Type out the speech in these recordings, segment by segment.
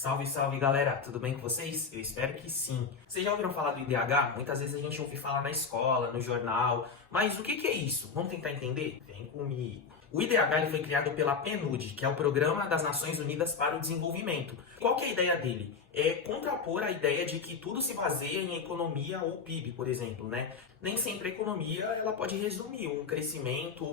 Salve, salve galera, tudo bem com vocês? Eu espero que sim. Vocês já ouviram falar do IDH? Muitas vezes a gente ouve falar na escola, no jornal, mas o que é isso? Vamos tentar entender? Vem comigo. O IDH ele foi criado pela PNUD, que é o Programa das Nações Unidas para o Desenvolvimento. Qual que é a ideia dele? É contrapor a ideia de que tudo se baseia em economia ou PIB, por exemplo, né? Nem sempre a economia ela pode resumir um crescimento ou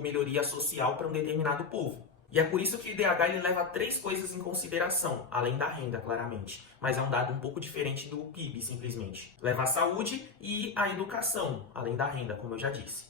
melhoria social para um determinado povo. E é por isso que o IDH ele leva três coisas em consideração, além da renda, claramente. Mas é um dado um pouco diferente do PIB, simplesmente. Leva a saúde e a educação, além da renda, como eu já disse.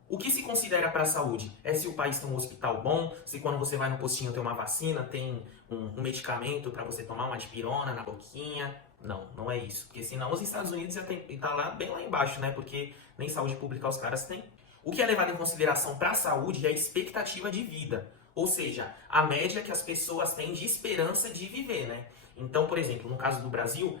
O que se considera para a saúde? É se o país tem um hospital bom, se quando você vai no postinho tem uma vacina, tem um medicamento para você tomar, uma dipirona na boquinha. Não, não é isso. Porque senão os Estados Unidos já tá lá, bem lá embaixo, né? Porque nem saúde pública os caras têm. O que é levado em consideração para a saúde é a expectativa de vida. Ou seja, a média que as pessoas têm de esperança de viver, né? Então, por exemplo, no caso do Brasil,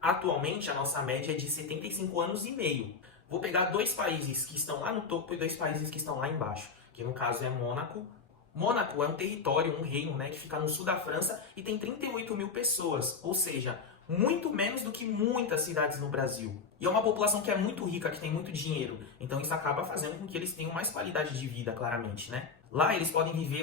atualmente a nossa média é de 75 anos e meio. Vou pegar dois países que estão lá no topo e dois países que estão lá embaixo, que no caso é Mônaco. Mônaco é um território, um reino, né, que fica no sul da França e tem 38 mil pessoas, ou seja, muito menos do que muitas cidades no Brasil. E é uma população que é muito rica, que tem muito dinheiro. Então isso acaba fazendo com que eles tenham mais qualidade de vida, claramente, né? Lá eles podem viver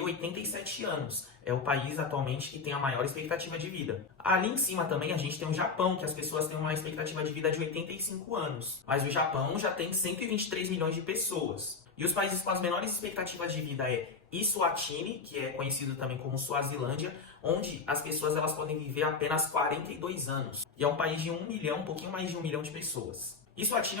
87 anos. É o país atualmente que tem a maior expectativa de vida. Ali em cima também a gente tem o Japão, que as pessoas têm uma expectativa de vida de 85 anos. Mas o Japão já tem 123 milhões de pessoas. E os países com as menores expectativas de vida é Eswatini, que é conhecido também como Suazilândia, onde as pessoas elas podem viver apenas 42 anos. E é um país de 1 milhão, um pouquinho mais de 1 milhão de pessoas. Eswatini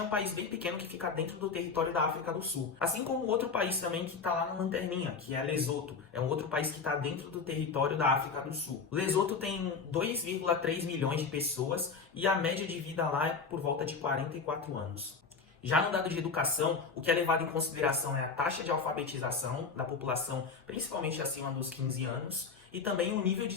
é um país bem pequeno que fica dentro do território da África do Sul. Assim como outro país também que está lá na lanterninha, que é Lesoto. É um outro país que está dentro do território da África do Sul. Lesoto tem 2,3 milhões de pessoas e a média de vida lá é por volta de 44 anos. Já no dado de educação, o que é levado em consideração é a taxa de alfabetização da população, principalmente acima dos 15 anos, e também o nível de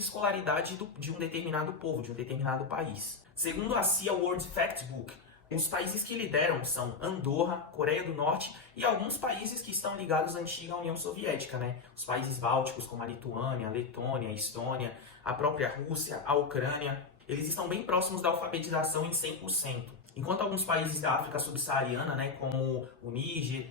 escolaridade de um determinado povo, de um determinado país. Segundo a CIA World Factbook, os países que lideram são Andorra, Coreia do Norte e alguns países que estão ligados à antiga União Soviética, né? Os países bálticos como a Lituânia, a Letônia, a Estônia, a própria Rússia, a Ucrânia. Eles estão bem próximos da alfabetização em 100%. Enquanto alguns países da África subsaariana, né, como o Níger,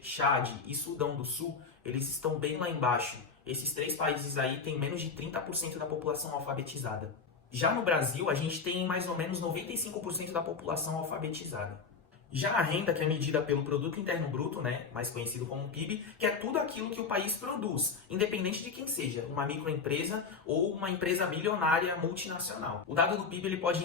Chad e Sudão do Sul, eles estão bem lá embaixo. Esses três países aí têm menos de 30% da população alfabetizada. Já no Brasil, a gente tem mais ou menos 95% da população alfabetizada. Já a renda, que é medida pelo Produto Interno Bruto, né, mais conhecido como PIB, que é tudo aquilo que o país produz, independente de quem seja, uma microempresa ou uma empresa milionária multinacional. O dado do PIB ele pode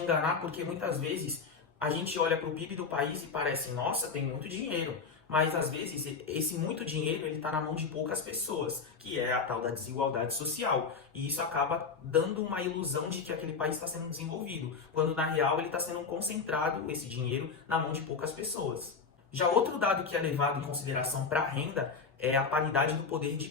enganar porque muitas vezes a gente olha para o PIB do país e parece, nossa, tem muito dinheiro. Mas às vezes esse muito dinheiro ele está na mão de poucas pessoas, que é a tal da desigualdade social. E isso acaba dando uma ilusão de que aquele país está sendo desenvolvido, quando na real ele está sendo concentrado, esse dinheiro, na mão de poucas pessoas. Já outro dado que é levado em consideração para a renda é a paridade do poder de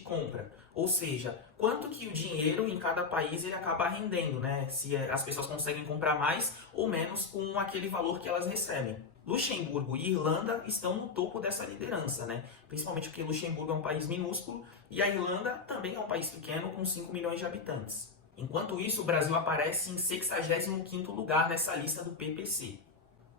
compra. Ou seja, quanto que o dinheiro em cada país ele acaba rendendo, né? Se as pessoas conseguem comprar mais ou menos com aquele valor que elas recebem. Luxemburgo e Irlanda estão no topo dessa liderança, né? Principalmente porque Luxemburgo é um país minúsculo e a Irlanda também é um país pequeno com 5 milhões de habitantes. Enquanto isso, o Brasil aparece em 65º lugar nessa lista do PPC.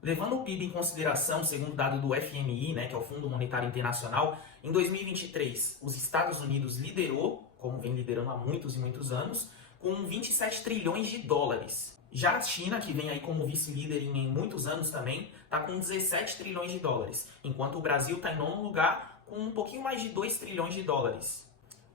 Levando o PIB em consideração, segundo dado do FMI, né, que é o Fundo Monetário Internacional, em 2023 os Estados Unidos liderou, como vem liderando há muitos e muitos anos, com 27 trilhões de dólares. Já a China, que vem aí como vice-líder em muitos anos também, está com 17 trilhões de dólares, enquanto o Brasil está em nono lugar com um pouquinho mais de 2 trilhões de dólares.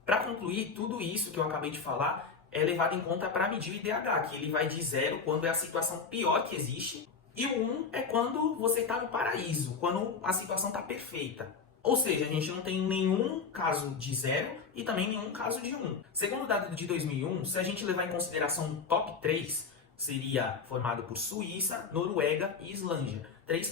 Para concluir, tudo isso que eu acabei de falar é levado em conta para medir o IDH, que ele vai de 0 quando é a situação pior que existe, e o 1 é quando você está no paraíso, quando a situação está perfeita. Ou seja, a gente não tem nenhum caso de 0 e também nenhum caso de 1. Segundo o dado de 2001, se a gente levar em consideração o top 3, seria formado por Suíça, Noruega e Islândia, 3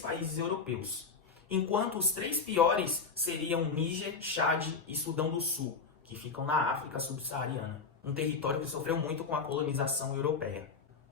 países europeus. Enquanto os 3 piores seriam Níger, Chad e Sudão do Sul, que ficam na África subsaariana, um território que sofreu muito com a colonização europeia.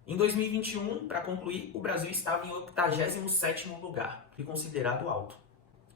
Em 2021, para concluir, o Brasil estava em 87º lugar, que é considerado alto.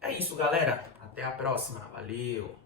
É isso, galera. Até a próxima. Valeu!